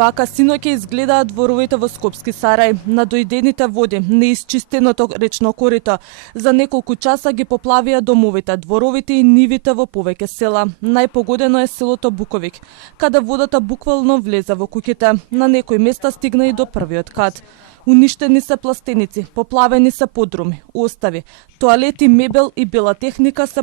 Вака синоќе изгледаат дворовите во Скопски Сарај. На дојдените води, неисчистеното речно корито, за неколку часа ги поплавија домовите, дворовите и нивите во повеќе села. Најпогодено е селото Буковик, каде водата буквално влезе во куќите. На некои места стигна и до првиот кат. Уништени се пластеници, поплавени се подруми, остави, тоалети, мебел и бела техника се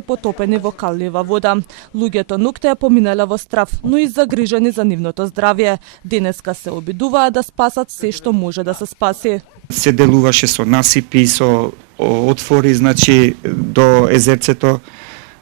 потопени во каллива вода. Луѓето ноктеа поминале во страв, но и загрижени за нивното здравје. Денеска се обидуваат да спасат се што може да се спаси. Се делуваше со насипи, со отвори, значи до езерцето,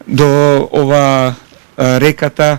до ова реката,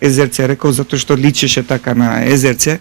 езерце рекол, затоа што личеше така на езерце.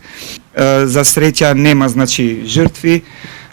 За среќа нема, значи, жртви.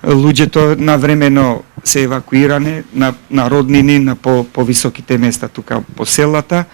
Луѓето навремено се евакуиране на роднини, на повисоките места тука по селата.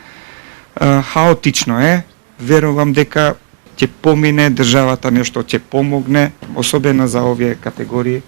Хаотично е. Верувам дека ќе помине, државата нешто ќе помогне, особено за овие категории.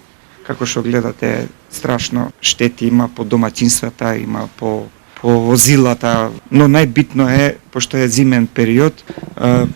Како што гледате, страшно штети има по домаќинствата, има по возилата, но најбитно е, пошто е зимен период,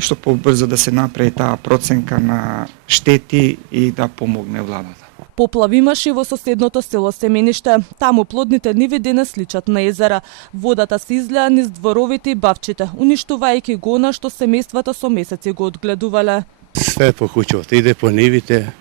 што побрзо да се направи таа проценка на штети и да помогне владата. Поплави имаше во соседното село Семениште. Таму плодните ниви денес личат на езера. Водата се излеа низ дворовите и бавчите, уништувајќи го она што семејствата со месеци го одгледувале. Све по куќот, иде по нивите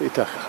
и така.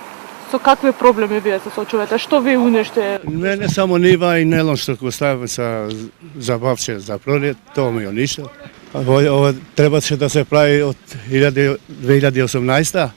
Со какви проблеми вие се соочувате? Што ви униште? Не само нива и нелон што го ставаме за бавче за пролет, тоа ми уништил. Ова требаше да се прави од 2018.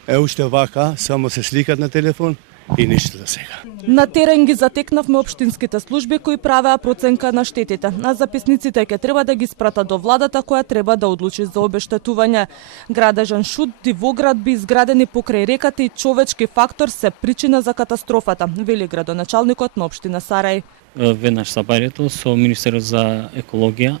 Уште вака, само се сликат на телефон и ништо до сега. На терен ги затекнавме општинските служби кои правеа проценка на штетите, а записниците ќе треба да ги спратат до владата која треба да одлучи за обештетување. Градежен шут, дивоград би изградени покрај реката и човечки фактор се причина за катастрофата, вели градоначалникот на општина Сарај. Веднаш сабарието со министерот за екологија,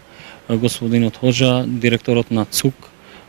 господинот Ходжа, директорот на ЦУК,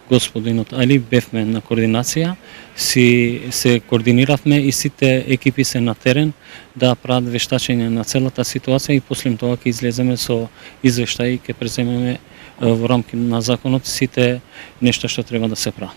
господинот Али, бевме на координација, се координиравме и сите екипи се на терен да прават вештачење на целата ситуација и после тоа ќе излеземе со извештај и ќе преземеме во рамки на законот сите нешта што треба да се прават.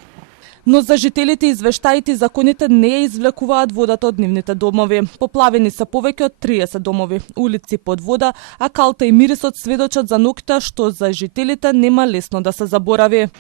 Но за жителите извештаите и законите не ја извлекуваат водата од нивните домови. Поплавени се повеќе од 30 домови, улици под вода, а калта и мирисот сведочат за ноќта што за жителите нема лесно да се заборави.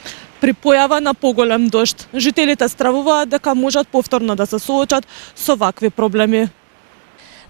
При појава на поголем дожд, жителите стравуваат дека можат повторно да се соочат со вакви проблеми.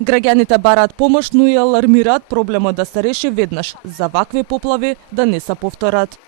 Граѓаните бараат помош, но и алармираат проблемот да се реши веднаш, за вакви поплави да не се повторат.